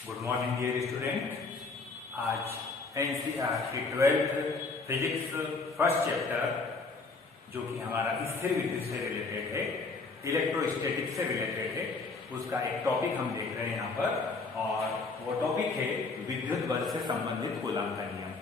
Good morning dear student. आज NCERT की 12th physics first chapter जो कि हमारा स्थिर विद्युत से रिलेटेड है, इलेक्ट्रोस्टैटिक्स से रिलेटेड है, उसका एक टॉपिक हम देख रहे हैं यहाँ पर। और वो टॉपिक है विद्युत बल से संबंधित कूलाम का नियम।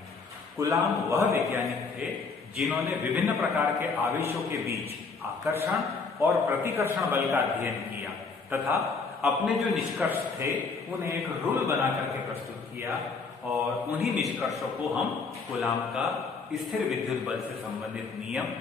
कूलाम वह वैज्ञानिक थे जिन्होंने विभिन्न प्रकार के आवेशों के बीच आकर्षण और प्रतिकर्षण बल का अध्ययन किया तथा अपने जो निष्कर्ष थे उन्हें एक रूल बना करके प्रस्तुत किया, और उन्हीं निष्कर्षों को हम कूलाम का स्थिर विद्युत बल से संबंधित नियम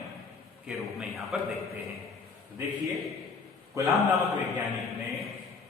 के रूप में यहाँ पर देखते हैं। तो देखिए, कूलाम नामक वैज्ञानिक ने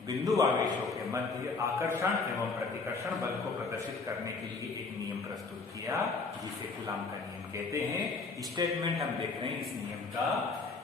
बिंदु आवेशों के मध्य आकर्षण एवं प्रतिकर्षण बल को प्रदर्शित करने के लिए एक नियम प्रस्तुत किया जिसे कूलाम का नियम कहते हैं। स्टेटमेंट हम देख रहे हैं इस नियम का।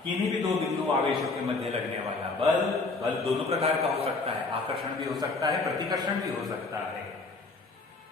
किन्हीं भी दो बिंदु आवेशों के मध्य लगने वाला बल दोनों प्रकार का हो सकता है, आकर्षण भी हो सकता है, प्रतिकर्षण भी हो सकता है।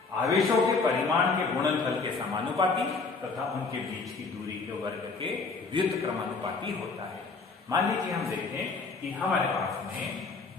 आवेशों के परिमाण के गुणनफल के समानुपाती तथा उनके बीच की दूरी के वर्ग के व्युत्क्रमानुपाती होता है। मान लीजिए हम देखें कि हमारे पास में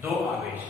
दो आवेश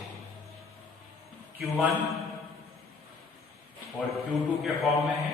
Q1 और Q2 के फॉर्म में है।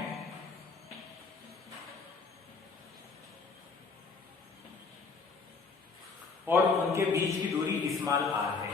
और उनके बीच की दूरी स्मॉल r है।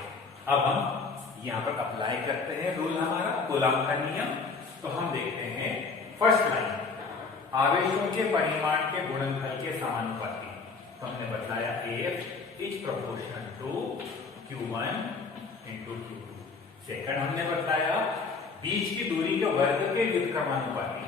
अब हम यहां पर अप्लाई करते हैं रूल हमारा कूलाम का नियम। तो हम देखते हैं फर्स्ट लाइन, आवेशों के परिमाण के गुणनफल के समानुपाती। तो हमने बताया F is proportional to Q1 into Q2। Second हमने बताया बीच की दूरी के वर्ग के व्युत्क्रमानुपाती।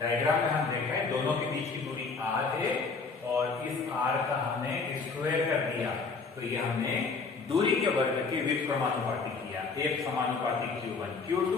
डायग्राम में हम देख रहे हैं दोनों के बीच की दूरी r है और इस r का हमने स्क्वायर कर दिया, तो ये हमने दूरी के वर्ग के व्युत्क्रमानुपाती किया। F समानुपाती Q1 Q2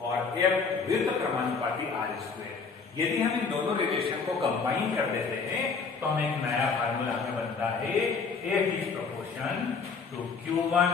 और F व्युत्क्रमानुपाती r स्क्वायर। यदि हम इन दोनों रिलेशन को कंबाइन कर देते हैं तो हमें एक नया फार्मूला हमें बनता है F is proportion to Q1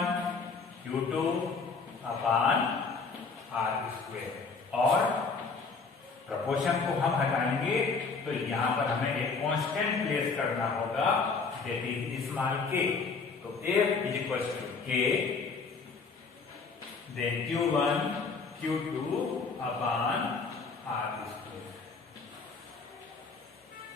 Q2 upon r square. और प्रोपोर्शन को हम हटाएंगे तो यहां पर हमें एक कांस्टेंट प्लेस करना होगा, दैट इज स्मॉल k। तो F is equal to k, then Q1 Q2 upon r square.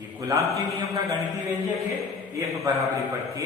ये कूलाम के नियम का गणितीय व्यंजक है। F बराबर पर k,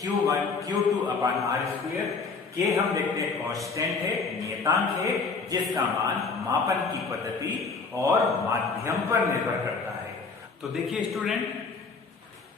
Q1 Q2 upon r square. k हम देखते हैं कांस्टेंट है, नियतांक है, जिसका मान मापन की पद्धति और माध्यम पर निर्भर करता है। तो देखिए स्टूडेंट,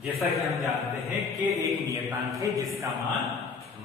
जैसा कि हम जानते हैं कि एक नियतांक है जिसका मान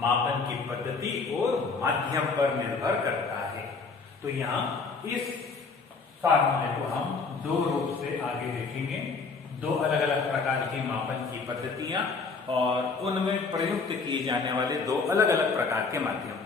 मापन की पद्धति और माध्यम पर निर्भर करता है। तो यहाँ इस फार्मूले को हम दो रूप से आगे देखेंगे, दो अलग अलग प्रकार की मापन की पद्धतियां और उनमें प्रयुक्त किए जाने वाले दो अलग अलग प्रकार के माध्यम।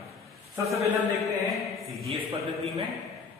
सबसे पहले हम देखते हैं सीजीएस पद्धति में।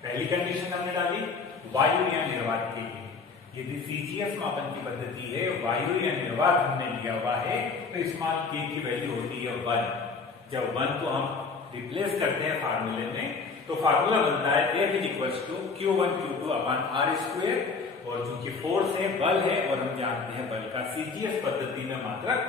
पहली कंडीशन हमने डाली वायु या निर्वात के लिए। यदि सीजीएस मापन की पद्धति है, वायु या निर्वात हमने लिया हुआ है, तो स्मॉल k की वैल्यू होती है 1। जब 1 को हम रिप्लेस करते हैं फार्मूले में तो फार्मूला बनता है F is equal to Q1 Q2 upon r square. और चूंकि फोर्स है, बल है, और हम जानते हैं बल का सीजीएस पद्धति में मात्रक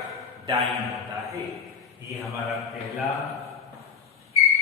डाइन होता है। ये हमारा पहला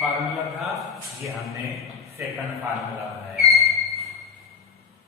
फार्मूला था, ये हमने सेकंड फार्मूला बनाया।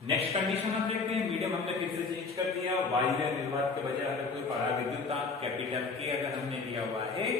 नेक्स्ट कंडीशन हम देखते हैं, मीडियम हमने फिर से चेंज कर दिया। वायु या निर्वात के बजाय अगर कोई पराविद्युतांक कैपिटल K अगर हमने लिया हुआ है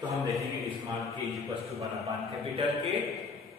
तो हम देखेंगे small k equal to 1 upon capital K।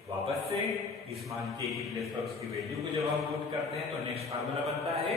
वापस से स्मॉल k की प्लेस पर उसकी वैल्यू को जब हम पुट करते हैं तो नेक्स्ट फार्मूला बनता है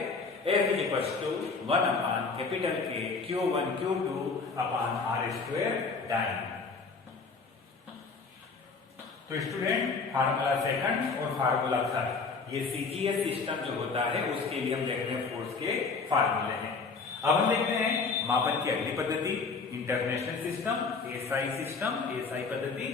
F is equal to 1 upon capital K Q1 Q2 upon r square dyne. तो स्टूडेंट, फार्मूला सेकंड और फार्मूला थर्ड, ये सीजीएस सिस्टम जो होता है उसके लिए हम देखते हैं फोर्स के फार्मूले हैं। अब हम देखते हैं मापन की अगली पद्धति, इंटरनेशनल सिस्टम, एसआई पद्धति।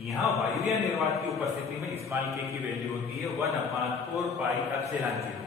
यहाँ वायु या निर्वात की उपस्थिति में स्मॉल k की वैल्यू होती है 1 upon 4 pi epsilon 0।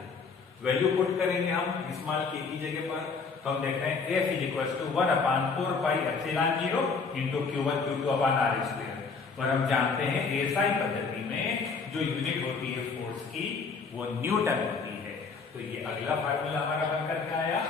Value put करेंगे हम स्मॉल k की जगह पर, तो हम देख रहे हैं F is equal to 1 upon 4 pi epsilon 0 into Q1 Q2 upon r square. और हम जानते हैं एसआई पद्धति में जो यूनिट होती है फोर्स की वो न्यूटन होती है। तो ये अगला फार्मूला हमारा बनकर के आया।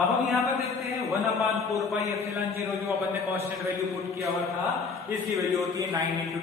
अब हम यहाँ पर देखते हैं 1/4πε0 जो अपन ने कांस्टेंट वैल्यू पुट किया हुआ था, इसकी वैल्यू होती है 9 ×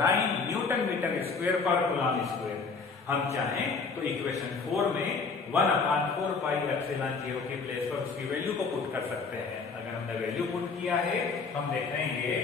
10⁹ न्यूटन मीटर स्क्वायर पर कूलम स्क्वायर। हम चाहें तो इक्वेशन 4 में 1/4πε0 के प्लेस पर उसकी वैल्यू को पुट कर सकते हैं। अगर हमने वैल्यू पुट किया है हम देखेंगे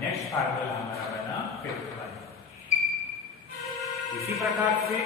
नेक्स्ट फार्मूला हमारा बना 5th वन। इसी प्रकार से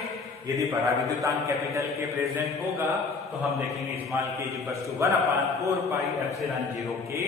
यदि पराविद्युतांक कैपिटल के प्रेजेंट होगा तो हम देखेंगे स्मॉल के इक्वल टू 1/4πε0 के।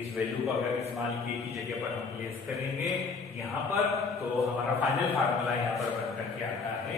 इस वैल्यू को अगर स्मॉल के की जगह पर हम प्लेस करेंगे यहां पर तो हमारा फाइनल फार्मूला यहां पर बनकर के आता है,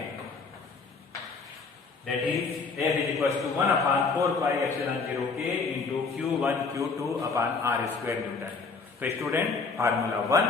दैट इज F = 1/4πε0 के into Q1 Q2/r² न्यूटन। तो स्टूडेंट फार्मूला 1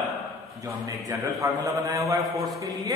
जो हमने एक जनरल फार्मूला बनाया हुआ है फोर्स के लिए,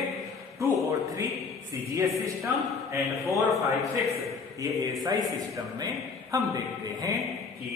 2 और 3 CGS सिस्टम एंड 4, 5, 6 ये SI सिस्टम में हम देखते हैं कि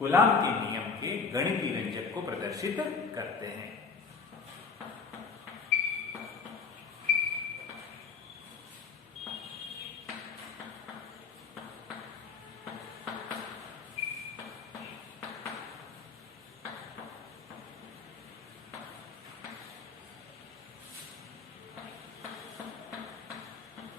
कूलॉम के नियम के गणितीय व्यंजक को प्रदर्शित करते हैं।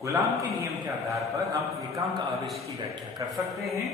कूलॉम के नियम के आधार पर हम एकांक आवेश की व्याख्या कर सकते हैं।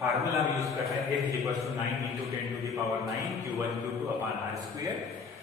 फार्मूला हम यूज कर रहे हैं F = 9 × 10⁹ Q1 Q2/r²।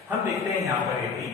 हम देखते हैं यहां पर यदि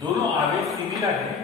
दोनों आवेश सिमिलर हैं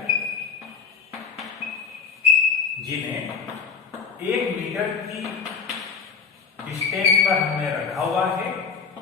जिन्हें 1 मीटर की डिस्टेंस पर हमने रखा हुआ है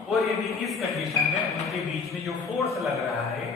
और यदि इस कंडीशन में उनके बीच में जो फोर्स लग रहा है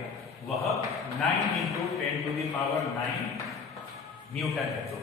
वह 9 × 10⁹ न्यूटन है, तो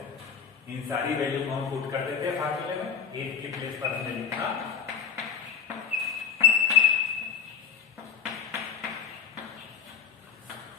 इन सारी वैल्यू को हम पुट कर देते हैं फार्मूले में। एक के प्लेस पर हमने लिखा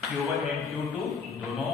Q1 एंड Q2 दोनों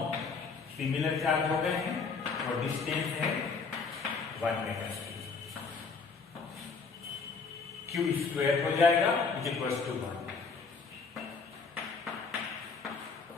सिमिलर चार्ज हो गए हैं और डिस्टेंस है 1 मीटर। Q² हो जाएगा = 1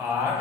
R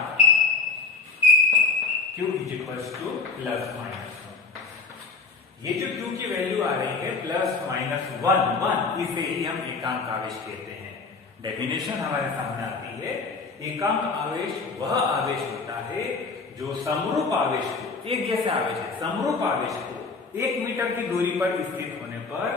Q = ±1। ये जो Q की वैल्यू आ रही है ±1 इसे ही हम एकांक आवेश कहते हैं। डेफिनेशन हमारे सामने आती है, एकांक आवेश वह आवेश होता है जो समरूप आवेश को, एक जैसे आवेश है, समरूप आवेश को 1 मीटर की दूरी पर स्थित होने पर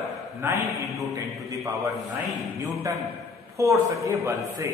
9 × 10⁹ न्यूटन फोर्स के बल से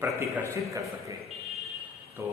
प्रतिकर्षित कर सके। तो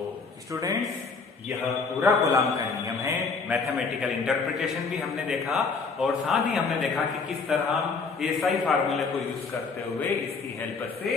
स्टूडेंट्स यह पूरा कूलॉम का नियम है। मैथमेटिकल इंटरप्रिटेशन भी हमने देखा और साथ ही हमने देखा कि किस तरह हम SI फार्मूले को यूज करते हुए इसकी हेल्प से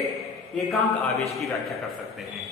एकांक आवेश की व्याख्या कर सकते हैं।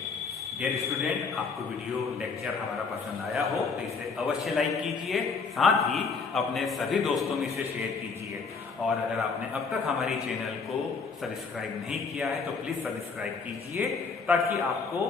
डियर स्टूडेंट, आपको वीडियो लेक्चर हमारा पसंद आया हो तो इसे अवश्य लाइक कीजिए, साथ ही अपने सभी दोस्तों में इसे शेयर कीजिए और अगर आपने अब तक हमारी चैनल को सब्सक्राइब नहीं किया है तो प्लीज सब्सक्राइब कीजिए ताकि आपको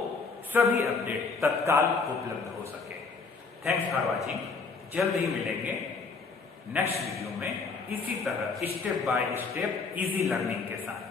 सभी अपडेट तत्काल उपलब्ध हो सके। Thanks for watching. जल्द ही मिलेंगे नेक्स्ट वीडियो में इसी तरह step by step easy learning के साथ।